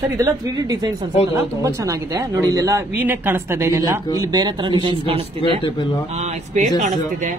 Sir ಇದೆಲ್ಲ 3D designs ಅನ್ಸುತ್ತಲ್ಲ, ತುಂಬಾ ಚೆನ್ನಾಗಿದೆ ನೋಡಿ. ಇಲ್ಲೆಲ್ಲ ವಿ ನೆಕ್ ಕಾಣಿಸ್ತಾ ಇದೆ, ಇಲ್ಲೆಲ್ಲ ಇಲ್ಲಿ ಬೇರೆ ತರ ಡಿಸೈನ್ಸ್ ಕಾಣಿಸ್ತಿದೆ, ಸ್ಪೇರ್ ಕಾಣಿಸ್ತಿದೆ.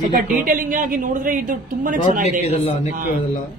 ಸ್ವಲ್ಪ ಡೀಟೇಲಿಂಗ್ ಆಗಿ ನೋಡಿದ್ರೆ ಇದು ತುಂಬಾನೇ ಚೆನ್ನಾಗಿದೆ.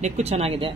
ನೆಕ್ ಚೆನ್ನಾಗಿದೆ,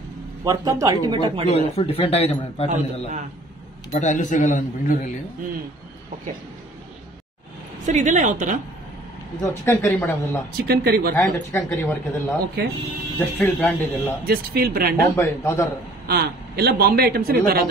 ವರ್ಕ್ ಅಂತೂ ಅಲ್ಟಿಮೇಟ್ ಆಗಿ ಮಾಡಿದ್ದಾರೆ. ಫುಲ್ ಡಿಫರೆಂಟ್ ಆಗಿದೆ ಮೇಡಮ್ ಪ್ಯಾಟರ್ನ್ ಇದೆಲ್ಲ, ಬಟ್ ಅಲ್ಲೂ ಸಿಗಲ್ಲ ನಮ್ಮ ಬೆಂಗಳೂರಲ್ಲಿ. ಓಕೆ ಸರ್ ಇದೆಲ್ಲ ಯಾವ ತರ? ಇದು ಚಿಕನ್ ಕರಿ ಮೇಡಮ್, ಇದೆಲ್ಲ chicken curry work, hand chikankari work ಇದೆಲ್ಲ. ಓಕೆ, ಜಸ್ಟ್ ಫೀಲ್ ಬ್ರ್ಯಾಂಡ್ ಇದೆಲ್ಲ, just feel brand, Bombay Dadar, ಎಲ್ಲ ಬಾಂಬೆ ಐಟಮ್ಸ್ ಇರ್ತಾರೆ.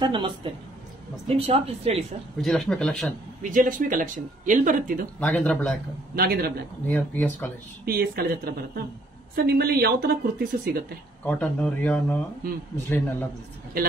ಸರ್ ನಮಸ್ತೆ, ನಿಮ್ ಶಾಪ್ ಹೆಸರು ಹೇಳಿ sir? Vijayalakshmi collection. Vijayalakshmi collection ಎಲ್ಲಿ ಬರುತ್ತಿದ್ದು? Nagendra block, Nagendra block near PS college. PS college ಹತ್ರ ಬರುತ್ತಾ ಸರ್? ನಿಮ್ಮಲ್ಲಿ ಯಾವ ತರ ಕುರ್ತೀಸು ಸಿಗುತ್ತೆ? ಕಾಟನ್, ರಿಯಾನ್, ಮುಸ್ಲಿನ್ ಎಲ್ಲ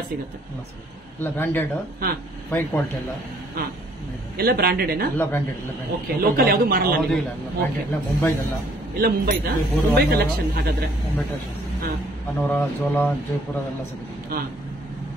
ಸಿಗುತ್ತೆ. ಎಲ್ಲ ಬ್ರಾಂಡೆಡ್, ಫೈನ್ ಕ್ವಾಲಿಟಿ ಎಲ್ಲ ಬ್ರಾಂಡೆಡ್ ಏನಾ? ಎಲ್ಲ ಬ್ರಾಂಡೆಡ್. ಓಕೆ, ಲೋಕಲ್ ಯಾವುದು ಮಾರಲ್ಲ? ಮುಂಬೈದೆಲ್ಲ, ಎಲ್ಲ ಮುಂಬೈ ಕಲೆಕ್ಷನ್. ಹಾಗಾದ್ರೆ ಮುಂಬೈ ಕಲೆಕ್ಷನ್, ಅನೋರಾ, ಜೋಲಾ, ಜೈಪುರ ಎಲ್ಲ ಸಿಗುತ್ತೆ.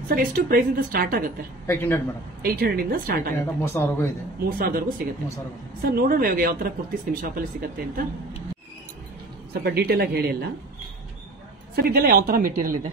ಸರ್ ಎಷ್ಟು ಪ್ರೈಸ್ ಇಂದ ಸ್ಟಾರ್ಟ್ ಆಗುತ್ತೆ? 800 ಮೇಡಮ್. 800 ಇಂದ ಸ್ಟಾರ್ಟ್ ಆಗುತ್ತೆ, 3000 ಇದೆ. 3000 ಸಿಗುತ್ತೆ. ಸರ್ ನೋಡೋಣ ಇವಾಗ ಯಾವ ತರ ಕುರ್ತೀಸ್ ನಿಮ್ ಶಾಪ್ ಅಲ್ಲಿ ಸಿಗುತ್ತೆ ಅಂತ. ಸ್ವಲ್ಪ ಡೀಟೇಲ್ ಆಗಿ ಹೇಳಿ ಎಲ್ಲ. ಸರ್ ಇದೆಲ್ಲ ಯಾವ ತರ ಮೆಟೀರಿಯಲ್ ಇದೆ?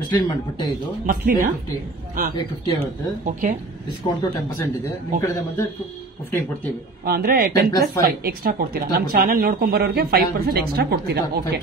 ಮಸ್ಲಿನ್ ಬಟ್ಟೆ ಇದು. ಮಸ್ಲಿನ್ 50 ಆಗುತ್ತೆ. ಓಕೆ, ಡಿಸ್ಕೌಂಟ್ 10% ಇದೆ. ನಿಮ್ ಕಡೆ ಬಂದ್ರೆ 15 ಕೊಡ್ತೀವಿ, ಅಂದ್ರೆ 10+5 ಎಕ್ಸ್ಟ್ರಾ ಕೊಡ್ತೀರಾ? ನಮ್ಮ ಚಾನೆಲ್ ನೋಡ್ಕೊಂಡ್ ಬರೋರಿಗೆ 5% ಎಕ್ಸ್ಟ್ರಾ ಕೊಡ್ತೀರಾ? ಓಕೆ.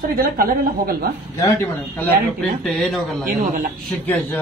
ಸರ್ ಇದೆಲ್ಲ ಕಲರ್ ಎಲ್ಲ ಹೋಗಲ್ವಾ? ಗ್ಯಾರಂಟಿ ಮೇಡಮ್, ಕಲರ್ ಪ್ರಿಂಟ್ ಏನು ಹೋಗಲ್ಲ. ಶಿಗ್ಗೇಜ್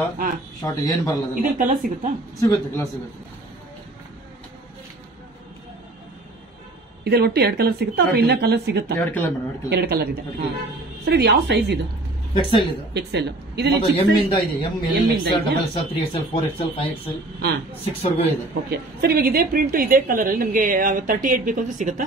ಶಾರ್ಟ್ ಏನು ಬರಲ್ಲ. ಇದ್ರಲ್ಲಿ ಕಲರ್ ಸಿಗುತ್ತಾ? ಸಿಗುತ್ತೆ, ಕಲರ್ ಸಿಗುತ್ತೆ. ಇದ್ರಲ್ಲಿ ಒಟ್ಟು 2 ಕಲರ್ ಸಿಗುತ್ತಾ ಅಥವಾ ಇನ್ನ ಕಲರ್ ಸಿಗುತ್ತಾ? 2 ಕಲರ್ ಮೇಡಮ್, 2 ಕಲರ್ ಇದೆ. ಸರ್ ಇದು ಯಾವ ಸೈಜ್ ಇದು? XL ಇದು. XL. ಇದರಲ್ಲಿ M ಇಂದ ಇದೆ, M, L, XL, XXL, 3XL, 4XL, 5XL, 6 ವರೆಗೂ ಇದೆ. ಓಕೆ ಸರ್, ಇವಾಗ ಇದೇ ಪ್ರಿಂಟ್ ಇದೇ ಕಲರ್ ಅಲ್ಲಿ ನಮಗೆ 38 ಬೇಕು ಅಂತ ಸಿಗುತ್ತಾ?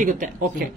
ಸಿಗುತ್ತೆ. ಓಕೆ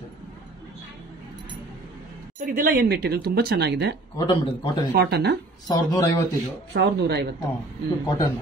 ಸರ್ ಇದೆಲ್ಲ ಏನ್ ಮೆಟೀರಿಯಲ್? ತುಂಬಾ ಚೆನ್ನಾಗಿದೆ. ಕಾಟನ್ ಮೇಡಮ್, ಕಾಟನ್ 1150 ಇದು. 1150 ಕಾಟನ್,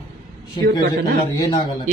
ಪ್ಯೂರ್ ಕಾಟನ್,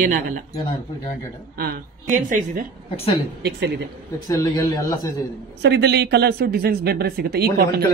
ಏನಾಗಲ್ಲ. Full guaranteed. ಏನ್ ಸೈಜ್ ಇದೆ? XL ಇದೆ. XL, L ಎಲ್ಲ ಸೈಜ್ ಇದೆ ಸರ್. ಇದರಲ್ಲಿ ಕಲರ್ಸ್ ಡಿಸೈನ್ಸ್ ಬೇರೆ ಬೇರೆ ಸಿಗುತ್ತೆ. ಈ ಕಾಟನ್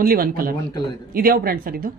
ಓನ್ಲಿ ಒನ್ ಕಲರ್ ಇದೆ. ಇದು ಯಾವ ಬ್ರ್ಯಾಂಡ್ ಸರ್? ಇದು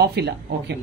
ಲಾಫಿಲಾ. ಓಕೆ.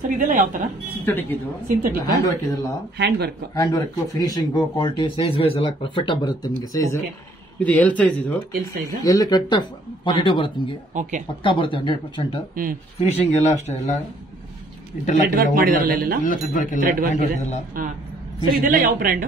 ಸರ್ ಇದೆಲ್ಲ ಯಾವ ತರ? ಸಿಂಥೆಟಿಕ್ ಇದು. ಹ್ಯಾಂಡ್ ವರ್ಕ್ ಇದೆಲ್ಲ, hand work, finishing, quality, size wise ಎಲ್ಲ ಪರ್ಫೆಕ್ಟ್ ಆಗಿ ಬರುತ್ತೆ ನಿಮಗೆ. ಸೈಜ್ ಇದು L ಸೈಜ್. ಇದು L ಕರೆಕ್ಟ್ 42 ಬರುತ್ತೆ ನಿಮಗೆ. ಪಕ್ಕಾ ಬರುತ್ತೆ 100%. ಫಿನಿಶಿಂಗ್ ಎಲ್ಲ ಅಷ್ಟೇ, ಎಲ್ಲ ಥ್ರೆಡ್ ವರ್ಕ್ ಮಾಡಿದಾರಲ್ಲ, ಎಲ್ಲ ಥ್ರೆಡ್ ವರ್ಕ್ ಎಲ್ಲ. ಸರ್ ಇದೆಲ್ಲ ಯಾವ ಬ್ರ್ಯಾಂಡ್?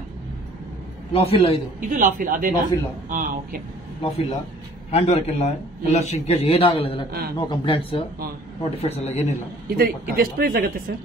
ಲಾಫಿಲಾ ಇದು. ಲಾಫಿಲಾ ಅದೇ. ಓಕೆ, ಲಾಫಿಲಾ ಹ್ಯಾಂಡ್ ವರ್ಕ್ ಎಲ್ಲ ಶಿಂಕೇಜ್ ಏನಾಗಲ್ಲ, ಇದೆಲ್ಲ ನೋ ಕಂಪ್ಲೇಂಟ್ಸ್, ನೋ ಡಿಫೆಕ್ಟ್ಸ್ ಎಲ್ಲ ಏನಿಲ್ಲ. ಇದು ಎಷ್ಟು ಪ್ರೈಸ್ ಆಗುತ್ತೆ ಸರ್?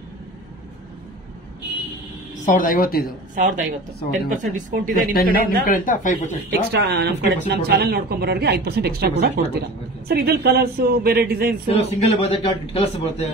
1050 ಇದು. 1050. 10% ಡಿಸ್ಕೌಂಟ್ ಇದೆ ನಿಮ್ಮ ಕಡೆಯಿಂದ. 5% ಎಕ್ಸ್ಟ್ರಾ ನಮ್ಮ ಚಾನೆಲ್ ನೋಡ್ಕೊಂಡ್ ಬರೋರಿಗೆ 5% ಎಕ್ಸ್ಟ್ರಾ ಕೂಡ ಕೊಡ್ತೀರಾ? ಸರ್ ಇದ್ರಲ್ಲಿ ಕಲರ್ಸ್, ಬೇರೆ ಡಿಸೈನ್ಸ್, ಸಿಂಗಲ್ ಕಲರ್ಸ್ ಬರುತ್ತೆ,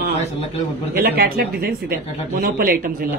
ಎಲ್ಲ ಕ್ಯಾಟ್ಲಾಗ್ ಡಿಸೈನ್ಸ್ ಇದೆ, ಮೊನೋಪಲಿ ಐಟಮ್ಸ್ ಎಲ್ಲ.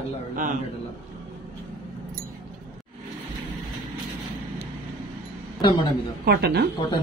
ಮೇಡಮ್ ಇದು ಕಾಟನ್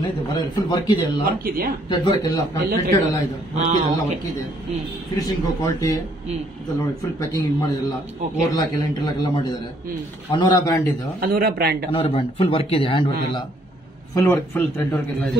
ಇದು ಫುಲ್ ವರ್ಕ್ ಇದೆ, ಎಲ್ಲ ವರ್ಕ್ ಇದೆಯಾ? ಥ್ರೆಡ್ ವರ್ಕ್ ಎಲ್ಲ ಎಲ್ಲ ಇದು ವರ್ಕ್ ಇದೆ. ಫಿನಿಶಿಂಗ್ ಕ್ವಾಲಿಟಿ ನೋಡಿ, ಫುಲ್ ಪ್ಯಾಕಿಂಗ್ ಮಾಡಿದೆಲ್ಲ, ಓವರ್ಲಾಕ್ ಎಲ್ಲ ಇಂಟರ್ಲಾಕ್ ಎಲ್ಲ ಮಾಡಿದ್ದಾರೆ. ಅನೋರಾ ಬ್ರ್ಯಾಂಡ್ ಇದು. ಅನೋರಾ ಬ್ರ್ಯಾಂಡ್ ಫುಲ್ ವರ್ಕ್ ಇದೆ, ಹ್ಯಾಂಡ್ ವರ್ಕ್ ಎಲ್ಲ, full work, full thread work ಎಲ್ಲ ಇದೆ.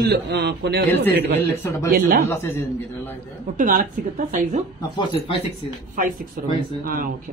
ಎಲ್ಲ ಸೈಜ್ ಇದೆ ನಿಮಗೆ, ಇದೆಲ್ಲ ಇದೆ. ಒಟ್ಟು 4 ಸಿಗುತ್ತಾ ಸೈಜ್? 4 ಸೈಜ್, 5, 6 ಇದೆ. 5, 6. ಓಕೆ.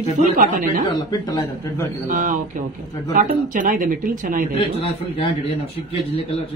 ಇದು ಫುಲ್ ಕಾಟನ್ ಪ್ರಿಂಟ್ ಎಲ್ಲ ಇದೆ, ಥ್ರೆಡ್ ವರ್ಕ್ ಇದೆ. ಓಕೆ. ಕಾಟನ್ ಚೆನ್ನಾಗಿದೆ, ಮೆಟೀರಿಯಲ್ ಚೆನ್ನಾಗಿದೆ, ಫುಲ್ ಗ್ಯಾರಂಟೆಡ್. ಏನು ಶಿಂಕೇಜ್ ಇಲ್ಲ, ಕಲರ್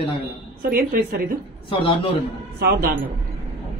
ಏನಾಗಲ್ಲ. ಸರ್ ಏನ್ ಪ್ರೈಸ್ ಸರ್ ಇದು? 1600 ಮೇಡಮ್. 1600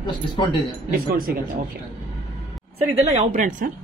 ಪ್ಲಸ್ ಡಿಸ್ಕೌಂಟ್ ಇದೆ. ಡಿಸ್ಕೌಂಟ್ ಸಿಗುತ್ತೆ. ಓಕೆ ಸರ್ ಇದೆಲ್ಲ ಯಾವ brand sir?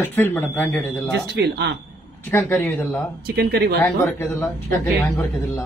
Just feel madam, branded ಇದೆಲ್ಲ. Just feel. ಚಿಕನ್ ಕರಿ ಇದೆಲ್ಲ, ಚಿಕನ್ ಕರಿ ಹ್ಯಾಂಡ್ ವರ್ಕ್ ಇದೆಲ್ಲ, ಚಿಕನ್ ಕರಿ ಹ್ಯಾಂಡ್ ವರ್ಕ್ ಇದೆಲ್ಲ.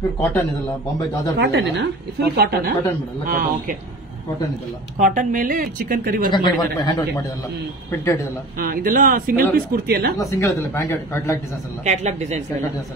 ಪ್ಯೂರ್ ಕಾಟನ್ ಇದೆಲ್ಲ, Bombay Dadar cotton. Full cotton madam. Okay, cotton ಇದೆಲ್ಲ. ಕಾಟನ್ ಮೇಲೆ ಚಿಕನ್ ಕರಿ ವರ್ಕ್ ಮಾಡಿದ್ದಾರೆ, ಹ್ಯಾಂಡ್ ವರ್ಕ್ ಮಾಡಿದಲ್ಲ, ಪ್ರಿಂಟೆಡ್ ಇದೆಲ್ಲ. ಇದೆಲ್ಲ ಸಿಂಗಲ್ ಪೀಸ್ ಕುರ್ತಿ ಅಲ್ಲ? ಸಿಂಗಲ್ ಇದೆಲ್ಲ, ಬ್ರಾಂಡೆಡ್ ಕ್ಯಾಟ್ಲಾಗ್ ಡಿಸೈನ್ಸ್ ಎಲ್ಲ. ಕ್ಯಾಟ್ಲಾಗ್ ಡಿಸೈನ್ಸ್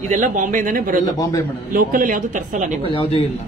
ಇದೆಲ್ಲ ಬಾಂಬೆ ಇಂದಾನೆ ಬರೋದು. ಬಾಂಬೆ ಮೇಡಮ್. ಲೋಕಲ್ ಅಲ್ಲಿ ಯಾವ್ದು ತರಿಸಲ್ಲ ನೀವು? ಯಾವುದೇ ಇಲ್ಲ.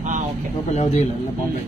ಲೋಕಲ್ ಯಾವುದೇ ಇಲ್ಲ, ಎಲ್ಲ ಬಾಂಬೆ.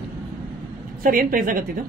ಸರ್ ಏನ್ ಪ್ರೈಸ್ ಆಗುತ್ತೆ ಇದು?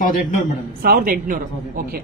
1800 ಮೇಡಮ್. 1800. ಓಕೆ.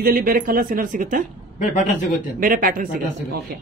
ಇದರಲ್ಲಿ ಬೇರೆ ಕಲರ್ಸ್ ಏನಾದ್ರು ಸಿಗುತ್ತಾ? ಬೇರೆ ಪ್ಯಾಟರ್ನ್ ಸಿಗುತ್ತೆ. ಬೇರೆ ಪ್ಯಾಟರ್ನ್ ಸಿಗುತ್ತೆ. ಓಕೆ.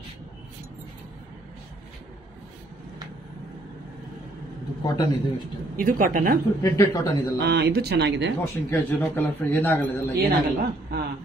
ಕಾಟನ್ ಇದೆ ಅಷ್ಟೇ. ಇದು ಕಾಟನ್, ಪ್ರಿಂಟೆಡ್ ಕಾಟನ್ ಇದೆಲ್ಲ. ಇದು ಚೆನ್ನಾಗಿದೆ. ನೋ ಶಿಂಕೇಜ್, ನೋ ಕಲರ್, ಏನಾಗಲ್ಲ, ಇದೆಲ್ಲ ಏನಾಗಲ್ವಾ?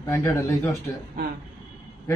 ಬ್ರಾಂಡೆಡ್ ಎಲ್ಲ ಇದು ಅಷ್ಟೇ.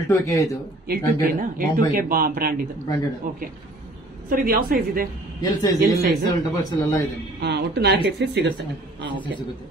L2K ಇದು L2K ಬ್ರ್ಯಾಂಡ್ ಇದು ಬ್ರಾಂಡೆಡ್. ಓಕೆ ಸರ್, ಇದು ಯಾವ ಸೈಜ್ ಇದೆ? ಎಲ್ ಸೈಜ್, XL, XXL ಎಲ್ಲ ಇದೆ. ಒಟ್ಟು 4 ಸೈಜ್ ಸಿಗುತ್ತೆ. ಸಿಗುತ್ತೆ.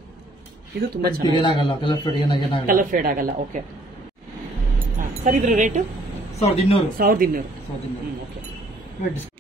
ಇದು ತುಂಬಾ ಚೆನ್ನಾಗಿ ಏನಾಗಲ್ಲ, ಕಲರ್ ಫೇಡ್ ಏನಾಗಲ್ಲ, ಕಲರ್ ಫೇಡ್ ಆಗಲ್ಲ. ಓಕೆ ಸರ್, ಇದ್ರ ರೇಟ್ 1200. ಓಕೆ.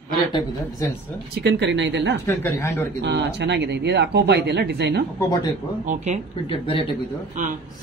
ಬೇರೆ ಟೈಪ್ ಇದೆ ಡಿಸೈನ್ಸ್. ಚಿಕನ್ ಕರಿನಾ ಇದೆಲ್ಲ? ಚಿಕನ್ ಕರಿ ಹ್ಯಾಂಡ್ ವರ್ಕ್ ಇದೆ, ಚೆನ್ನಾಗಿದೆ. ಇದು ಅಕೋಬಾ ಇದೆಲ್ಲ ಡಿಸೈನ್, ಅಕೋಬಾ ಟೈಪ್. ಓಕೆ, ಪ್ರಿಂಟೆಡ್ ಬೇರೆ ಟೈಪ್ ಇದು.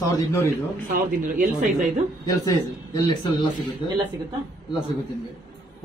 1200 ಇದು. 1200. ಎಲ್ ಸೈಜ್ ಇದು? ಎಲ್ ಸೈಜ್, ಎಲ್ XL ಎಲ್ಲ ಸಿಗುತ್ತೆ. ಎಲ್ಲ ಸಿಗುತ್ತಾ? ಎಲ್ಲ ಸಿಗುತ್ತೆ ನಿಮಗೆ.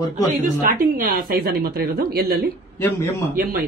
ವರ್ಕ್ ಇದು ಸ್ಟಾರ್ಟಿಂಗ್ ಸೈಜ್ ನಿಮ್ಮ ಹತ್ರ ಇರೋದು? ಎಲ್ ಅಲ್ಲಿ ಎಂ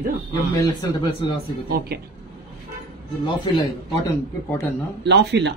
ಇದು ಎಲ್ XL XXL ಎಲ್ಲ ಸಿಗುತ್ತೆ. ಓಕೆ. ಲಾಫಿಲಾ ಇದು ಕಾಟನ್ ಲಾಫಿಲಾ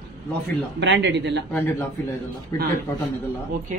ಬ್ರಾಂಡೆಡ್ ಇದೆಲ್ಲ, ಬ್ರಾಂಡೆಡ್ ಲಾಫಿಲಾ ಇದೆಲ್ಲ, ಪ್ರಿಂಟೆಡ್ ಕಾಟನ್ ಇದೆಲ್ಲ. ಓಕೆ.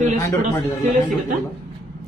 ಹ್ಯಾಂಡ್ ವರ್ಕ್ ಮಾಡಿದಾರಲ್ಲ,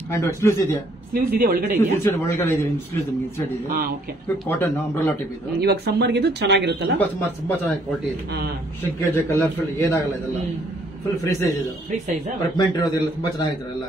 ಹ್ಯಾಂಡ್ ವರ್ಕ್ ಸ್ಲೀವ್ಸ್ ಇದೆ. ಸ್ಲೀವ್ಸ್ ಇದೆ ಒಳಗಡೆ ಇದೆ, ಒಳಗಡೆ ಇದೆ, ಸ್ಲೀವ್ಸ್ ಇನ್ಸೈಡ್ ಇದೆ. ಓಕೆ. ಕಾಟನ್ ಅಂಬ್ರೆಲಾ ಟೈಪ್ ಇದು. ಇವಾಗ ಸಮ್ಮರ್ ಗೆ ಇದು ಚೆನ್ನಾಗಿರುತ್ತಲ್ಲ? ತುಂಬಾ ಚೆನ್ನಾಗಿ ಕ್ವಾಲಿಟಿ ಇದೆ. ಶಿಂಕೇಜ್ ಕಲರ್ಫುಲ್ ಏನಾಗಲ್ಲ ಇದೆಲ್ಲ. ಫುಲ್ ಫ್ರೀ ಸೈಜ್ ಇದು. ಫ್ರೀ ಸೈಜ್ ಪರ್ಮನೆಂಟ್ ಇರೋದಿಲ್ಲ, ತುಂಬಾ ಚೆನ್ನಾಗಿದೆ ಎಲ್ಲ.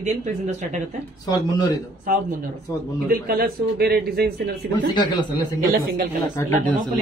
ಇದೇನ್ ಪ್ರೈಸ್ ಇಂದ ಸ್ಟಾರ್ಟ್ ಆಗುತ್ತೆ? 1300 ಇದು. 1300. ಇದ್ರಲ್ಲಿ ಕಲರ್ಸ್ ಬೇರೆ ಡಿಸೈನ್ಸ್ ಏನಾದ್ರು ಸಿಗುತ್ತೆ? ಸಿಂಗಲ್ ಕಲರ್ಸ್ ಎಲ್ಲ ಸಿಂಗಲ್ ಕಲರ್ಸ್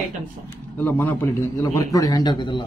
ಐಟಮ್ಸ್ ಎಲ್ಲ ಮೊನೋಪಲಿ ಡಿಸೈನ್ ಎಲ್ಲ ವರ್ಕ್ ನೋಡಿ, ಹ್ಯಾಂಡ್ ವರ್ಕ್ ಇದೆಲ್ಲ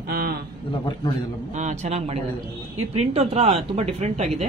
ಎಲ್ಲ ವರ್ಕ್ ನೋಡಿ ಇದೆಲ್ಲ ಚೆನ್ನಾಗಿ ಮಾಡಿದ್ದಾರೆ. ಈ ಪ್ರಿಂಟ್ ಒಂಥರ ತುಂಬಾ ಡಿಫ್ರೆಂಟ್ ಆಗಿದೆ.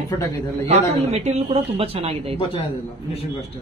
ಏನಾಗಲ್ಲ, ಮೆಟೀರಿಯಲ್ ಕೂಡ ತುಂಬಾ ಚೆನ್ನಾಗಿದೆ. ತುಂಬಾ ಚೆನ್ನಾಗಿದೆ ಫಿನಿಶಿಂಗ್ ಅಷ್ಟೇ.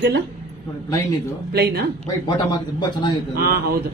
ಇದೆಲ್ಲ ಪ್ಲೈನ್ ಇದು. ಪ್ಲೈನ್ ವೈಟ್ ಬಾಟಮ್ ಆಗಿ ತುಂಬಾ ಚೆನ್ನಾಗಿದೆ. ಹೌದು.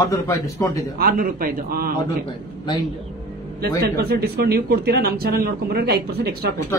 600 ರೂಪಾಯಿ ಡಿಸ್ಕೌಂಟ್ ಇದೆ. 600 ರೂಪಾಯಿ ಪ್ಲೈನ್ ಪ್ಲಸ್ 10% ಡಿಸ್ಕೌಂಟ್ ನೀವು ಕೊಡ್ತೀರಾ? ನಮ್ಮ ಚಾನಲ್ ನೋಡ್ಕೊಂಡ್ಬರೋರಿಗೆ 5% ಎಕ್ಸ್ಟ್ರಾ ಕೊಡ್ತೀರಾ.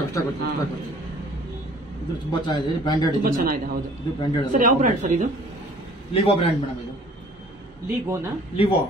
ಇದು ತುಂಬಾ ಚೆನ್ನಾಗಿದೆ, ಬ್ರಾಂಡೆಡ್ ತುಂಬಾ ಚೆನ್ನಾಗಿದೆ. ಹೌದು, ಇದು ಬ್ರಾಂಡೆಡ್. ಸರ್ ಯಾವ ಬ್ರ್ಯಾಂಡ್ ಸರ್ ಇದು? ಲಿವೋ ಬ್ರ್ಯಾಂಡ್ ಮೇಡಮ್ ಇದು. ಲಿಗೋನಾ? ಲಿವೋ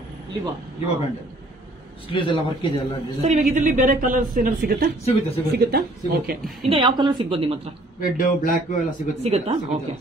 ಬ್ರ್ಯಾಂಡ್. ಸ್ಲೀವ್ಸ್ ಎಲ್ಲ ವರ್ಕ್ ಇದೆ ಎಲ್ಲ. ಸರ್, ಇವಾಗ ಇದರಲ್ಲಿ ಬೇರೆ ಕಲರ್ಸ್ ಏನಾದ್ರು ಸಿಗುತ್ತಾ? ಸಿಗುತ್ತಾ? ಓಕೆ. ಇನ್ನು ಯಾವ ಕಲರ್ ಸಿಗ್ಬೋದು ನಿಮ್ಮ ಹತ್ರ? ರೆಡ್, ಬ್ಲಾಕ್ ಎಲ್ಲ ಸಿಗುತ್ತಾ? ಓಕೆ.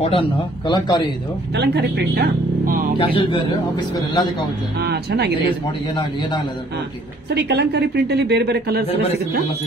ಕಾಟನ್ ಕಲಂಕಾರಿ ಇದು. Kalamkari print casual wear, office wear ಎಲ್ಲದಕ್ಕೆ ಆಗುತ್ತೆ. ಚೆನ್ನಾಗಿದೆ ಮಾಡಿ. ಏನಾಗಲ್ಲ ಸರ್, ಈ ಕಲಂಕಾರಿ ಪ್ರಿಂಟ್ ಅಲ್ಲಿ ಬೇರೆ ಬೇರೆ ಕಲರ್ಸ್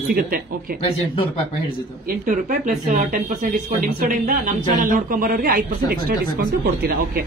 ಸಿಗುತ್ತೆ. ಓಕೆ. ಪ್ರೈಸ್ 800 ರೂಪಾಯಿ ಪ್ರೈಸ್ ಇದು. 800 ರೂಪಾಯಿ ಪ್ಲಸ್ 10% ಡಿಸ್ಕೌಂಟ್. ನಿಮ್ ಕಡೆಯಿಂದ ನಮ್ಮ ಚಾನಲ್ ನೋಡ್ಕೊಂಡ್ ಬರೋರಿಗೆ 5% ಎಕ್ಸ್ಟ್ರಾ ಡಿಸ್ಕೌಂಟ್ ಕೊಡ್ತೀರಾ. ಓಕೆ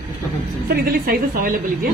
ಸರ್, ಇದರಲ್ಲಿ ಸೈಜಸ್ ಅವೈಲೇಬಲ್ ಇದೆಯಾ?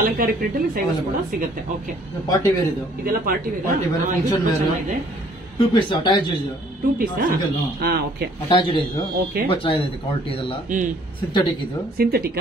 ಕಲಂಕಾರಿ ಪ್ರಿಂಟ್ ಅಲ್ಲಿ ಸೈಜಸ್ ಕೂಡ ಸಿಗುತ್ತೆ. ಓಕೆ. ಪಾರ್ಟಿ ವೇರ್ ಇದು. ಇದೆಲ್ಲ party wear, function wear. 2 piece attach ಇದೆ. 2 ಪೀಸ್ ಸಿಂಗಲ್. ಓಕೆ. ಅಟ್ಯಾಚ್ಡ್ ಇದು. ಓಕೆ. ತುಂಬಾ ಚೆನ್ನಾಗಿದೆ ಕ್ವಾಲಿಟಿ ಇದೆಲ್ಲ. ಸಿಂಥೆಟಿಕ್ ಇದು. ಸಿಂಥೆಟಿಕ್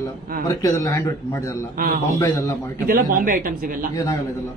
ಎಲ್ಲ ವರ್ಕ್ ಇದೆಲ್ಲ ಹ್ಯಾಂಡ್ ವರ್ಕ್ ಮಾಡಿದಲ್ಲ. ಬಾಂಬೆ ಇದೆಲ್ಲ ಬಾಂಬೆ ಐಟಮ್ಸ್ ಇವೆಲ್ಲ. ಏನಾಗಲ್ಲ ಇದೆಲ್ಲ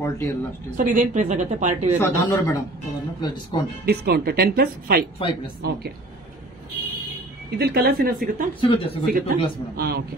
ಕ್ವಾಲಿಟಿ ಎಲ್ಲ ಅಷ್ಟೇ. ಸರ್, ಇದೇನ್ ಪ್ರೈಸ್ ಆಗುತ್ತೆ party wear? 400 madam, plus discount 10 plus 5 plus. Okay. ಇದ್ರಲ್ಲಿ ಕಲರ್ಸ್ ಏನಾದ್ರು ಸಿಗುತ್ತಾ? ಸಿಗುತ್ತೆ. ಓಕೆ.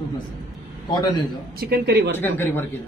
ಕಾಟನ್ ಇದು. ಚಿಕನ್ ಕರಿ ವರ್ಕ್ ಇದೆ.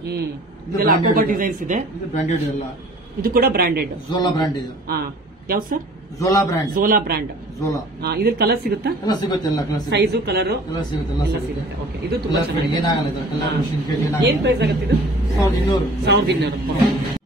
ಇದೆಲ್ಲ ಅಕೋಬಾ ಡಿಸೈನ್ಸ್ ಇದೆ. ಇದು ಬ್ರಾಂಡೆಡ್ ಎಲ್ಲ. ಇದು ಕೂಡ ಬ್ರಾಂಡೆಡ್. ಝೋಲಾ ಬ್ರಾಂಡ್ ಇದು. ಯಾವ ಸರ್? ಝೋಲಾ ಬ್ರಾಂಡ್. ಇದ್ರ ಕಲರ್ ಸಿಗುತ್ತಾ? ಎಲ್ಲ ಸಿಗುತ್ತೆ. ಎಲ್ಲ ಕಲರ್ ಸೈಜು ಕಲರ್ ಎಲ್ಲ ಸಿಗುತ್ತೆ. ಓಕೆ. ಇದು ತುಂಬಾ ಚೆನ್ನಾಗಿದೆ. ಏನಾಗಲ್ಲ. ಏನ್ ಪ್ರೈಸ್ ಆಗುತ್ತೆ ಇದು? 1200.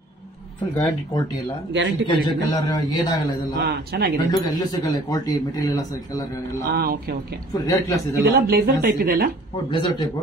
ಫುಲ್ ಗ್ಯಾರಂಟಿ ಕ್ವಾಲಿಟಿ ಎಲ್ಲ. ಗ್ಯಾರಂಟಿ ಕಲರ್ ಏನಾಗಲ್ಲ ಇದೆಲ್ಲ. ಚೆನ್ನಾಗಿದೆ. ಎಲ್ಲೂ ಸಿಗಲ್ಲ ಕ್ವಾಲಿಟಿ ಮೆಟೀರಿಯಲ್ ಎಲ್ಲ ಸರ್. ಕಲರ್ ಎಲ್ಲ ಓಕೆ. ಫುಲ್ ರೇರ್ ಕ್ಲಾಸ್ ಇದೆ. ಇದೆಲ್ಲ ಬ್ಲೇಸರ್ ಟೈಪ್ ಇದೆ ಅಲ್ಲ? Blazer type.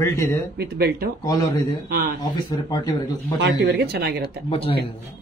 ಬೆಲ್ಟ್ ಇದೆ, ವಿತ್ ಬೆಲ್ಟ್, ಕಾಲರ್ ಇದೆ. ಆಫೀಸ್ ವೇರ್, ಪಾರ್ಟಿ ವೇರ್ ತುಂಬಾ ಪಾರ್ಟಿ ವೇರ್ಗೆ ಚೆನ್ನಾಗಿರುತ್ತೆ. ತುಂಬಾ ಚೆನ್ನಾಗಿದೆ.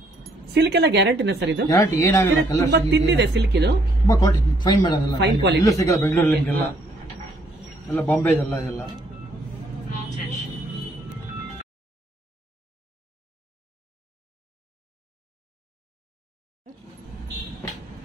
ಸಿಲ್ಕ್ ಎಲ್ಲ ಗ್ಯಾರಂಟಿನ ಸರ್ ಇದು? ಗ್ಯಾರಂಟಿ ಏನಾಗಲ್ಲ. ಕಲರ್ ತುಂಬಾ ತಿಂದಿದೆ ಸಿಲ್ಕ್ ಇದು. ತುಂಬಾ ಕ್ವಾಲಿಟಿ ಫೈನ್ ಮೇಡಮ್ ಎಲ್ಲ. Fine quality. ಎಲ್ಲೂ ಸಿಗಲ್ಲ ಬೆಂಗಳೂರಲ್ಲಿ ಎಲ್ಲ ಬಾಂಬೆ ಇದೆಲ್ಲ.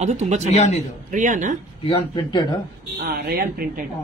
ಅದು ತುಂಬಾ ರಿಯಾನ್ ಇದು. Rayon printed.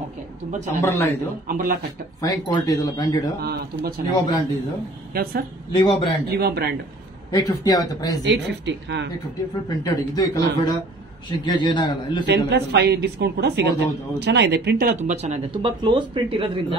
ಓಕೆ. ತುಂಬಾ ಚೆನ್ನಾಗಿ. ಅಂಬ್ರೆಲಾ ಇದು. Umbrella cut. ಫೈನ್ ಕ್ವಾಲಿಟಿ ಇದೆಲ್ಲ ಬ್ರಾಂಡೆಡ್. ತುಂಬಾ ಚೆನ್ನಾಗಿ. ಲಿವೋ ಬ್ರಾಂಡ್ ಇದು. ಯಾವ್ದು ಸರ್? Livo brand. 850 ಆಗುತ್ತೆ ಪ್ರೈಸ್. 850 full printed. ಇದು ಕಲರ್ ಫೇಡ್, ಶಿಂಕೇಜ್ ಏನಾಗಲ್ಲ. 10 ಪ್ಲಸ್ 5 ಡಿಸ್ಕೌಂಟ್ ಕೂಡ ಸಿಗುತ್ತೆ. ಚೆನ್ನಾಗಿದೆ. ಪ್ರಿಂಟ್ ಎಲ್ಲ ತುಂಬಾ ಚೆನ್ನಾಗಿದೆ. ತುಂಬಾ ಕ್ಲೋಸ್ ಪ್ರಿಂಟ್ ಇರೋದ್ರಿಂದ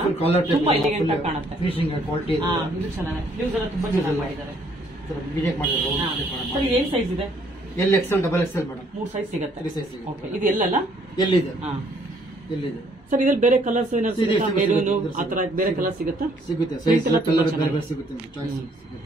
ತುಂಬಾ ಎಲಿಗೆಂಟ್ ಆಗಿ ಕಾಣುತ್ತೆ. ಫಿನಿಶಿಂಗ್ ಕ್ವಾಲಿಟಿ ಇದೆ. ಇದು ಚೆನ್ನಾಗಿದೆ. ಸ್ಲೀವ್ಸ್ ಎಲ್ಲ ತುಂಬಾ ಚೆನ್ನಾಗಿ ಮಾಡಿದ್ದಾರೆ. ಸರ್, ಏನ್ ಸೈಜ್ ಇದೆ? L XL XXL madam. 3 size ಸಿಗುತ್ತೆ. 3 ಸೈಜ್ ಸಿಗುತ್ತೆ. ಓಕೆ. ಇದು ಎಲ್ಲಲ್ಲ? ಎಲ್ಲಿದೆ? ಸರ್, ಇದ್ರಲ್ಲಿ ಬೇರೆ ಕಲರ್ಸ್ ಏನಾದ್ರು ಸಿಗುತ್ತಾ? ಮೆರೂನ್ ಆತರ ಬೇರೆ ಕಲರ್ ಸಿಗುತ್ತಾ? ಸಿಗುತ್ತೆ. ಸೈಜ್ ಕಲರ್ ಬೇರೆ ಸಿಗುತ್ತೆ. ಚಾಯ್ಸ್ ಸಿಗುತ್ತೆ.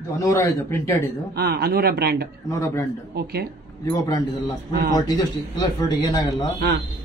ಇದು ಅನೋರಾ ಇದೆ, ಪ್ರಿಂಟೆಡ್ ಇದು. ಅನೋರಾ ಬ್ರ್ಯಾಂಡ್. ಓಕೆ. ಲಿವೋ ಬ್ರ್ಯಾಂಡ್ ಇದೆಲ್ಲ. ಫುಲ್ ಕ್ವಾಲಿಟಿ ಇದು. ಕಲರ್ ಫೇಡ್ ಏನಾಗಲ್ಲ.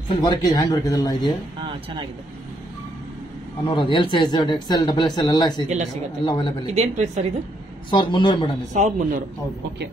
ಫುಲ್ ವರ್ಕ್ ಇದೆ, ಹ್ಯಾಂಡ್ ವರ್ಕ್ ಇದೆಲ್ಲ ಇದೆ. ಚೆನ್ನಾಗಿದೆ. ಅನೋರಾ ಎಲ್ ಸೈಜ್, XL XXL ಎಲ್ಲ ಸಿಗುತ್ತೆ. ಎಲ್ಲ ಅವೈಲೇಬಲ್ ಇದೆ. ಇದೇನ್ ಪ್ರೈಸ್ ಸರ್ ಇದು? 1300 ಮೇಡಮ್. 1300. ಓಕೆ.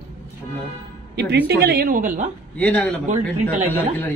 ಈ ಪ್ರಿಂಟಿಂಗ್ ಎಲ್ಲ ಏನು ಹೋಗಲ್ವಾ? ಏನಾಗಲ್ಲ. ಗೋಲ್ಡ್ ಪ್ರಿಂಟ್ ಎಲ್ಲ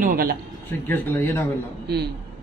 ಏನು ಹೋಗಲ್ಲ. ಶಿಂಕೇಜ್ ಕಲರ್ ಏನಾಗಲ್ಲ.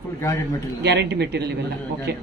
Full guarantee material. ಇವೆಲ್ಲ. ಓಕೆ.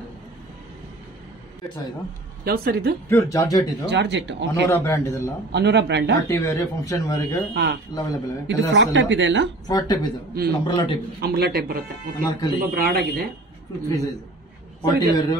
ಯಾವ ಸರ್ ಇದು? ಪ್ಯೂರ್ ಜಾರ್ಜೆಟ್ ಇದು. ಜಾರ್ಜೆಟ್. ಅನೋರಾ ಬ್ರ್ಯಾಂಡ್ ಇದೆಲ್ಲ. ಅನೋರಾ brand. Party wear, function wear ಗೆ ಅವೈಲೇಬಲ್ ಇದೆ. ಇದು ಫ್ರಾಕ್ ಟೈಪ್ ಇದೆ ಅಲ್ಲ? ಫ್ರಾಕ್ ಟೈಪ್ ಇದು. ಅಂಬ್ರೆಲಾ ಟೈಪ್ ಇದೆ. ಅಂಬ್ರೆಲಾ ಟೈಪ್ ಬರುತ್ತೆ. ತುಂಬಾ ಬ್ರಾಡ್ ಆಗಿದೆ. Free size. Party wear.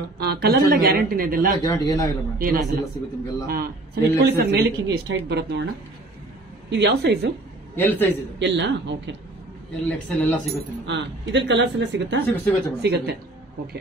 Colour ಎಲ್ಲ ಗ್ಯಾರಂಟಿನೇ ಇದೆಲ್ಲ? ಗ್ಯಾರಂಟಿ ಏನಾಗಿಲ್ಲ ಮೇಡಮ್. ಏನಾಗಿಲ್ಲ ಸಿಗುತ್ತೆ ನಿಮಗೆಲ್ಲ. ಸರ್ ಇಟ್ಕೊಳ್ಳಿ ಸರ್, ಮೇಲಿಕ್ಕೆ ಎಷ್ಟು ಹೈಟ್ ಬರುತ್ತೆ ನೋಡೋಣ. ಇದು ಯಾವ ಸೈಜು? ಎಲ್ ಸೈಜ್ ಇದು. ಎಲ್ಲ ಓಕೆ. ಎಲ್ ಎಕ್ಸೆಲ್ ಎಲ್ಲ ಸಿಗುತ್ತೆ. ಇದ್ರಲ್ಲಿ ಕಲರ್ಸ್ ಎಲ್ಲ ಸಿಗುತ್ತಾ? ಸಿಗುತ್ತೆ. ಓಕೆ.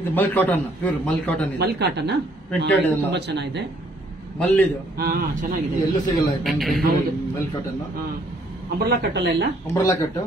ಇದು mul cotton, pure mul cotton. Mul cotton printed ಎಲ್ಲ ತುಂಬಾ ಚೆನ್ನಾಗಿದೆ. ಮಲ್ ಇದು ಚೆನ್ನಾಗಿದೆ. ಎಲ್ಲೂ ಸಿಗಲ್ಲ ಮಲ್ ಕಾಟನ್. ಅಂಬ್ರೆಲಾ ಕಟ್ ಅಲ್ಲ ಎಲ್ಲ? Umbrella cut.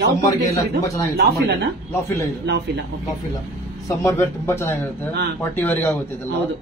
ಸಮ್ಮರ್ಗೆ ಎಲ್ಲ ತುಂಬಾ ಚೆನ್ನಾಗಿದೆ. ಲಾಫಿಲಾ? ಲಾಫಿಲಾ ಇದು. ಲಾಫಿಲಾ ಸಮ್ಮರ್ ವೇರ್ ತುಂಬಾ ಚೆನ್ನಾಗಿರುತ್ತೆ. ಪಾರ್ಟಿ ವೇರ್ ಗೆ ಆಗುತ್ತೆ ಇದೆಲ್ಲ. ಹೌದು,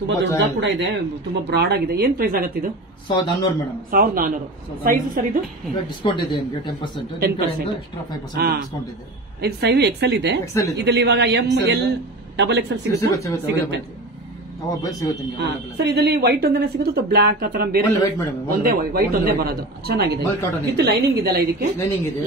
ತುಂಬಾ ದೊಡ್ಡ ಕೂಡ ಇದೆ, ತುಂಬಾ ಬ್ರಾಡ್ ಆಗಿದೆ. ಏನ್ ಪ್ರೈಸ್ ಆಗುತ್ತೆ ಇದು? 1400 ಮೇಡಮ್. 1400. ಸೈಜ್ ಸರ್ ಇದು? ಡಿಸ್ಕೌಂಟ್ ಇದೆ ನಿಮಗೆ 10%. 10% ಎಕ್ಸ್ಟ್ರಾ 5% ಡಿಸ್ಕೌಂಟ್ ಇದೆ. ಇದು ಸೈಜ್ ಎಕ್ಸೆಲ್ ಇದೆ. ಇದರಲ್ಲಿ ಇವಾಗ ಎಂ ಎಲ್ ಡಬಲ್ ಎಕ್ಸೆಲ್ ಸಿಗುತ್ತೆ. ಸರ್ ಇದರಲ್ಲಿ ವೈಟ್ ಒಂದೇ ಸಿಗುತ್ತೆ ಅಥವಾ ಬ್ಲಾಕ್ ಆತರ ಬೇರೆ? ಒಂದೇ ವೈಟ್ ಒಂದೇ ಬರೋದು. ಚೆನ್ನಾಗಿದೆ. ವಿತ್ ಲೈನಿಂಗ್ ಇದೆಲ್ಲ, ಇದಕ್ಕೆ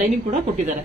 ಲೈನಿಂಗ್ ಕೂಡ ಕೊಟ್ಟಿದ್ದಾರೆ.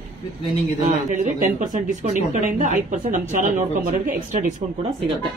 10% ಡಿಸ್ಕೌಂಟ್ ನಿಮ್ ಕಡೆಯಿಂದ 5% ನಮ್ಮ ಚಾನಲ್ ನೋಡ್ಕೊಂಡ್ ಬರೋರಿಗೆ ಎಕ್ಸ್ಟ್ರಾ ಡಿಸ್ಕೌಂಟ್ ಕೂಡ ಸಿಗುತ್ತೆ.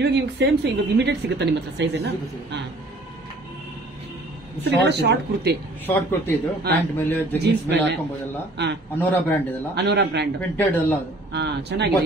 ಇವಾಗ ಸೇಮ್ ಇವಾಗ ಇಮಿಡಿಯೇಟ್ ಸಿಗುತ್ತಾ ನಿಮ್ಮ ಹತ್ರ ಸೈಜ್ ಎಲ್ಲ? ಶಾರ್ಟ್ ಕುರ್ತಿ. ಶಾರ್ಟ್ ಕುರ್ತಿ ಇದು. ಪ್ಯಾಂಟ್ ಮೇಲೆ ಜೀನ್ಸ್ ಮೇಲೆ ಹಾಕೊಂಬೋದಲ್ಲ. ಅನೋರಾ ಬ್ರ್ಯಾಂಡ್ ಇದೆಲ್ಲ. ಅನೋರಾ ಬ್ರ್ಯಾಂಡ್ ಪ್ರಿಂಟೆಡ್ ಎಲ್ಲ. ಚೆನ್ನಾಗಿದೆ.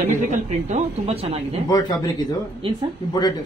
ಜಾಮೆಟ್ರಿಕಲ್ ಪ್ರಿಂಟ್ ತುಂಬಾ ಚೆನ್ನಾಗಿದೆ. ಇಂಪೋರ್ಟ್ ಫ್ಯಾಬ್ರಿಕ್ ಇದು. ಏನ್ ಸರ್? Imported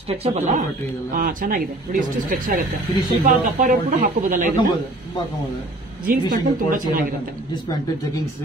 stretchable. ಚೆನ್ನಾಗಿದೆ ನೋಡಿ, ಎಷ್ಟು ಸ್ಟ್ರೆಚ್ ಆಗುತ್ತೆ. ಸ್ವಲ್ಪ ದಪ್ಪ ಇರೋರು ಕೂಡ ಹಾಕೋಬಹುದಲ್ಲ ಇದು? ಜೀನ್ಸ್ ಪ್ಯಾಂಟ್ ತುಂಬಾ ಚೆನ್ನಾಗಿರುತ್ತೆ. Jeans pant, jeggings,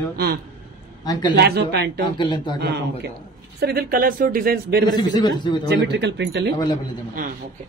ankle pant, ankle ಅಂತ ಹಾಕೋಬಹುದು. ಸರ್ ಇದ್ರಲ್ಲಿ ಕಲರ್ಸ್ ಡಿಸೈನ್ಸ್ ಬೇರೆ ಬೇರೆ ಸಿಗುತ್ತೆ. ಜಾಮೆಟ್ರಿಕಲ್ ಪ್ರಿಂಟ್ ಅಲ್ಲಿ ಅವೈಲೇಬಲ್ ಇದೆ. ಓಕೆ,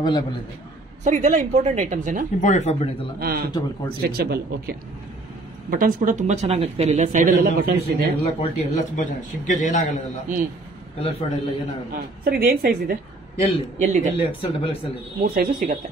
ಅವೈಲೇಬಲ್ ಇದೆ. ಸರ್ ಇದೆಲ್ಲ ಇಂಪಾರ್ಟೆಂಟ್ ಐಟಮ್ಸ್ ಏನಾ? ಇಂಪಾರ್ಟೆಂಟ್ ಫ್ಯಾಬ್ರಿಕ್ ಇದೆಲ್ಲ. ಸ್ಟ್ರೆಚಬಲ್. ಓಕೆ. ಬಟನ್ಸ್ ಕೂಡ ತುಂಬಾ ಚೆನ್ನಾಗಿ ಆಗ್ತಾ ಸೈಡ್ ಎಲ್ಲ ಬಟನ್ಸ್ ಇದೆ. ಎಲ್ಲ ಕ್ವಾಲಿಟಿ ಎಲ್ಲ ತುಂಬಾ ಚೆನ್ನಾಗಿ. ಶಿಂಕೇಜ್ ಏನಾಗಲ್ಲ ಇದೆಲ್ಲ. ಕಲರ್ ಫೇಡ್ ಎಲ್ಲ ಏನಾಗಲ್ಲ. ಸರ್ ಇದೇನ್ ಸೈಜ್ ಇದೆ? ಎಲ್ಲಿದೆ? ಎಕ್ಸೆಲ್ ಡಬಲ್ ಎಕ್ಸೆಲ್ ಇದೆ. 3 ಸೈಜ್ ಸಿಗುತ್ತೆ.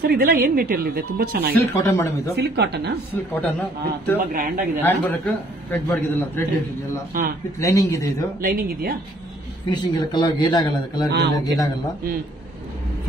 ಸರ್ ಇದೆಲ್ಲ ಏನ್ ಮೆಟೀರಿಯಲ್ ಇದೆ? ತುಂಬಾ ಚೆನ್ನಾಗಿದೆ. ಸಿಲ್ಕ್ ಕಾಟನ್ ಮೇಡಮ್ ಇದು. Silk cotton. ಸಿಲ್ಕ್ ಕಾಟನ್ ತುಂಬಾ ಗ್ರ್ಯಾಂಡ್ ಆಗಿದೆ. ಹ್ಯಾಂಡ್ ವರ್ಕ್, ಥ್ರೆಡ್ ವರ್ಕ್ ಇದೆಲ್ಲ. ಥ್ರೆಡ್ ಇದೆಲ್ಲ ವಿತ್ ಲೈನಿಂಗ್ ಇದೆ. ಇದು ಲೈನಿಂಗ್ ಇದೆಯಾ? ಫಿನಿಶಿಂಗ್ ಇಲ್ಲ, ಕಲರ್ ಏನಾಗಲ್ಲ. ಕಲರ್ ಏನಾಗಲ್ಲ.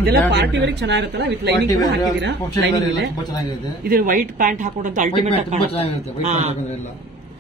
ಇದೆಲ್ಲ ಪಾರ್ಟಿ ವೇರ್ ಚೆನ್ನಾಗಿರುತ್ತಲ್ಲ, ವಿತ್ ಲೈನಿಂಗ್ ಕೂಡ ಹಾಕಿದೀರಾ? ತುಂಬಾ ಚೆನ್ನಾಗಿದೆ. ಇದು ವೈಟ್ ಪ್ಯಾಂಟ್ ಹಾಕೊಂಡಂತ ಅಲ್ಟಿಮೇಟ್ ತುಂಬಾ ಚೆನ್ನಾಗಿರುತ್ತೆ.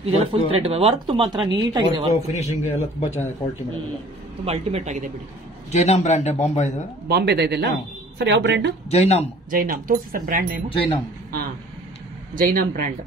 ಇದೆಲ್ಲ ಫುಲ್ ಥ್ರೆಡ್ ವರ್ಕ್ ತುಂಬಾ ನೀಟ್ ಆಗಿದೆ. ಫಿನಿಶಿಂಗ್ ಎಲ್ಲ ತುಂಬಾ ಚೆನ್ನಾಗಿದೆ. ಕ್ವಾಲಿಟಿ ತುಂಬಾ ಅಲ್ಟಿಮೇಟ್ ಆಗಿದೆ ಬಿಡಿ. ಜೈನಾಮ್ ಬ್ರ್ಯಾಂಡ್, ಬಾಂಬೆ ಇದು. ಬಾಂಬೆದ ಇದೆಲ್ಲ. ಸರ್ ಯಾವ ಬ್ರ್ಯಾಂಡ್? ಜೈನಾಮ್. ತೋರಿಸಿ sir brand name. Jainam brand.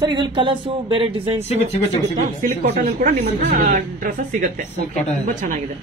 Sir ಇದ್ರಲ್ಲಿ ಕಲರ್ಸ್ ಬೇರೆ ಡಿಸೈನ್ ಸಿಗುತ್ತೆ. ಸಿಲ್ಕ್ ಕಾಟನ್ ಅಲ್ಲಿ ಕೂಡ ನಿಮ್ಮ ಡ್ರೆಸ್ಸಸ್ ಸಿಗುತ್ತೆ. ತುಂಬಾ ಚೆನ್ನಾಗಿದೆ.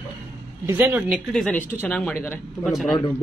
ಡಿಸೈನ್ ನೋಡಿ, ನೆಕ್ ಡಿಸೈನ್ ಎಷ್ಟು ಚೆನ್ನಾಗಿ ಮಾಡಿದ್ದಾರೆ. ತುಂಬಾ ಚೆನ್ನಾಗಿ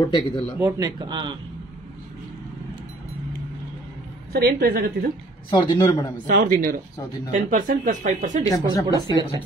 ಬೋಟ್ ನೆಕ್. ಸರ್ ಏನ್ ಪ್ರೈಸ್ ಆಗುತ್ತೆ ಇದು? 1200 ಮೇಡಮ್. 1200. 10% ಪ್ಲಸ್ 5% ಡಿಸ್ಕೌಂಟ್ ಕೂಡ ಸಿಗುತ್ತೆ.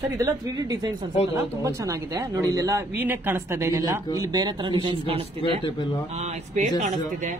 ಸರ್ ಇದೆಲ್ಲ 3D ಡಿಸೈನ್ಸ್ ಅನ್ಸುತ್ತಲ್ಲ, ತುಂಬಾ ಚೆನ್ನಾಗಿದೆ ನೋಡಿ. ಇಲ್ಲೆಲ್ಲ ವಿ ನೆಕ್ ಕಾಣಿಸ್ತಾ ಇದೆ. ಇಲ್ಲಿ ಬೇರೆ ತರ ಡಿಸೈನ್ಸ್ ಕಾಣಿಸ್ತಿದೆ. ಸ್ಪೇರ್ ಕಾಣಿಸ್ತಿದೆ.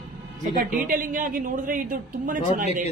ಸ್ವಲ್ಪ ಡೀಟೇಲಿಂಗ್ ಆಗಿ ನೋಡಿದ್ರೆ ಇದು ತುಂಬಾನೇ ಚೆನ್ನಾಗಿದೆ.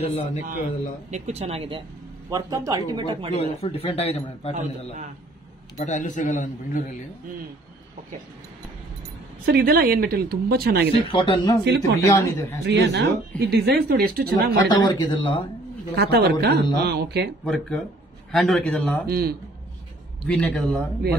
ನೆಕ್ ಚೆನ್ನಾಗಿದೆ. ವರ್ಕ್ ಅಂತೂ ಅಲ್ಟಿಮೇಟ್ ಆಗಿ ಮಾಡಿದ್ದಾರೆ. ಫುಲ್ ಡಿಫರೆಂಟ್ ಆಗಿದೆ ಮೇಡಮ್. ಪ್ಯಾಟರ್ನ್ ಇದೆಲ್ಲ ಬಟ್ ಅಲ್ಲೂ ಸಿಗಲ್ಲ ನಮ್ಮ ಬೆಂಗಳೂರಲ್ಲಿ. ಓಕೆ ಸರ್ ಇದೆಲ್ಲ ಏನ್ ಮೆಟೀರಿಯಲ್? ತುಂಬಾ ಚೆನ್ನಾಗಿದೆ. ಕಾಟನ್. ಸಿಲ್ಕ್ ರಿಯಾನ್ ಇದೆ. ರಿಯಾನ್. ಈ ಡಿಸೈನ್ಸ್ ನೋಡಿ ಎಷ್ಟು ಚೆನ್ನಾಗಿ ಮಾಡಿದ್ದಾರೆ. ವರ್ಕ್ ಇದೆಲ್ಲ. Kantha work. Okay. Work, hand work ಇದೆಲ್ಲ.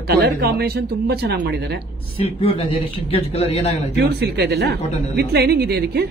ಕಲರ್ ಕಾಂಬಿನೇಷನ್ ತುಂಬಾ ಚೆನ್ನಾಗಿ ಮಾಡಿದ್ದಾರೆ. ಸಿಲ್ಕ್ ಪ್ಯೂರ್ ಶಿಂಕೇಜ್ ಕಲರ್ ಏನಾಗಲ್ಲ. ಪ್ಯೂರ್ ಸಿಲ್ಕ್ ಇದೆಲ್ಲ ವಿತ್ ಲೈನಿಂಗ್ ಇದೆ. ಇದಕ್ಕೆ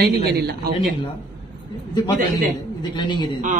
ಲೈನಿಂಗ್ ಏನಿಲ್ಲ.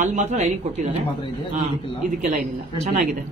ಅಲ್ಲಿ ಮಾತ್ರ ಲೈನಿಂಗ್ ಕೊಟ್ಟಿದ್ದಾರೆ. ಇದಕ್ಕೆಲ್ಲ ಏನಿಲ್ಲ. ಚೆನ್ನಾಗಿದೆ.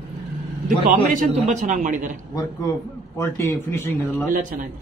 ಇದು ಕಾಂಬಿನೇಷನ್ ತುಂಬಾ ಚೆನ್ನಾಗಿ ಮಾಡಿದ್ದಾರೆ. ವರ್ಕ್, ಕ್ವಾಲಿಟಿ, ಫಿನಿಶಿಂಗ್ ಎಲ್ಲ ಚೆನ್ನಾಗಿದೆ.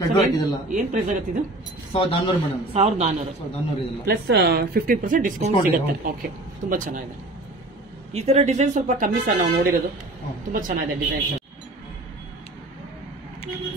ಏನ್ ಪ್ರೈಸ್ ಆಗುತ್ತೆ ಇದು? 1400 ಮೇಡಮ್. 1400 ಪ್ಲಸ್ 15% ಡಿಸ್ಕೌಂಟ್ ಸಿಗುತ್ತೆ. ಓಕೆ, ತುಂಬಾ ಚೆನ್ನಾಗಿದೆ. ಈ ತರ ಡಿಸೈನ್ ಸ್ವಲ್ಪ ಕಮ್ಮಿ ಸರ್ ನಾವು ನೋಡಿರೋದು. ತುಂಬಾ ಚೆನ್ನಾಗಿದೆ ಡಿಸೈನ್.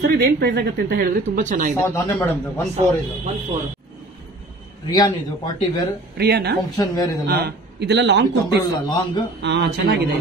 ಸರ್ ಇದೇನ್ ಪ್ರೈಸ್ ಆಗುತ್ತೆ ಅಂತ ಹೇಳಿದ್ರೆ? ತುಂಬಾ ಚೆನ್ನಾಗಿದೆ. 14 ರಿಯಾನ್ ಇದು. Party wear rayon. Function wear ಇದೆಲ್ಲ ಲಾಂಗ್ ಕುರ್ತಿ. ಲಾಂಗ್ ಚೆನ್ನಾಗಿದೆ.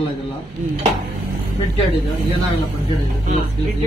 ಪ್ರಿಂಟೆಡ್ ಇದೆ. ಏನಾಗಲ್ಲ. ಪ್ರಿಂಟೆಡ್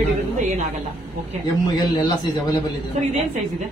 ಇರೋದ್ರಿಂದ ಏನಾಗಲ್ಲ. ಓಕೆ. ಎಂ ಎಲ್ ಎಲ್ಲ ಸೈಜ್ ಅವೈಲೇಬಲ್ ಇದೆ. ಸರ್ ಇದೇನ್ ಸೈಜ್ ಇದೆ?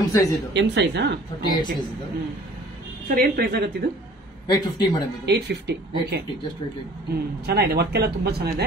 ಎಂ ಸೈಜ್ ಇದು. ಎಂ ಸೈಜ್ 38 ಸೈಜ್ ಇದೆ. ಸರ್ ಏನ್ ಪ್ರೈಸ್ ಆಗುತ್ತೆ ಇದು? 850 ಮೇಡಮ್. 850. ಓಕೆ. ಜಸ್ಟ್ 850. ಚೆನ್ನಾಗಿದೆ. ವರ್ಕ್ ಎಲ್ಲ ತುಂಬಾ ಚೆನ್ನಾಗಿದೆ.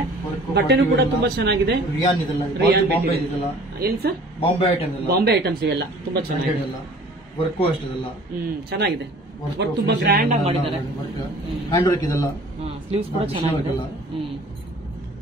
ಬಟ್ಟೆನೂ ಕೂಡ ತುಂಬಾ ಚೆನ್ನಾಗಿದೆ. ರಿಯಾನ್ ಇದೆಲ್ಲ. ಬಾಂಬೆ ಇದೆಲ್ಲ. ಏನ್ ಸರ್? ಬಾಂಬೆ ಐಟಮ್ಸ್ ಎಲ್ಲ. ಬಾಂಬೆ ಐಟಮ್ಸ್ ಇವೆಲ್ಲ ತುಂಬಾ ಚೆನ್ನಾಗಿದೆ. ವರ್ಕ್ ಅಷ್ಟೇ ಇದೆಲ್ಲ. ಚೆನ್ನಾಗಿದೆ. ವರ್ಕ್ ತುಂಬಾ ಗ್ರ್ಯಾಂಡ್ ಆಗಿ ಮಾಡಿದ್ದಾರೆ. ಹ್ಯಾಂಡ್ ವರ್ಕ್ ಇದೆಲ್ಲ. ಸ್ಲೀವ್ಸ್ ಕೂಡ ಚೆನ್ನಾಗಿದೆ.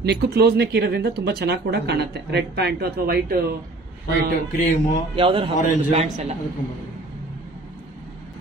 ನೆಕ್ ಕ್ಲೋಸ್ ನೆಕ್ ಇರೋದ್ರಿಂದ ತುಂಬಾ ಚೆನ್ನಾಗಿ ಕೂಡ ಕಾಣುತ್ತೆ. ರೆಡ್ ಪ್ಯಾಂಟ್ ಅಥವಾ ವೈಟ್ ವೈಟ್, ಕ್ರೀಮ್, ಯಾವ್ದಾದ್ರು ಆರೆಂಜ್ ಪ್ಯಾಂಟ್ಸ್ ಎಲ್ಲ.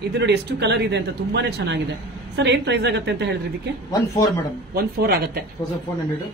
ಇದು ನೋಡಿ ಎಷ್ಟು ಕಲರ್ ಇದೆ ಅಂತ, ತುಂಬಾನೇ ಚೆನ್ನಾಗಿದೆ. ಸರ್ ಏನ್ ಪ್ರೈಸ್ ಆಗುತ್ತೆ ಅಂತ ಹೇಳಿದ್ರಿ ಇದಕ್ಕೆ? 1,400 ಮೇಡಮ್. 1,400 ಆಗುತ್ತೆ. 1,400.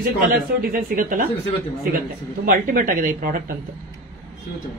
ಇದು ಕಲರ್ಸ್ ಡಿಸೈನ್ ಸಿಗತ್ತಲ್ಲ? ಸಿಗುತ್ತೆ. ಸಿಗತ್ತೆ. ತುಂಬಾ ಅಲ್ಟಿಮೇಟ್ ಆಗಿದೆ ಈ ಪ್ರಾಡಕ್ಟ್ ಅಂತೂ. ಸಿಗುತ್ತೆ.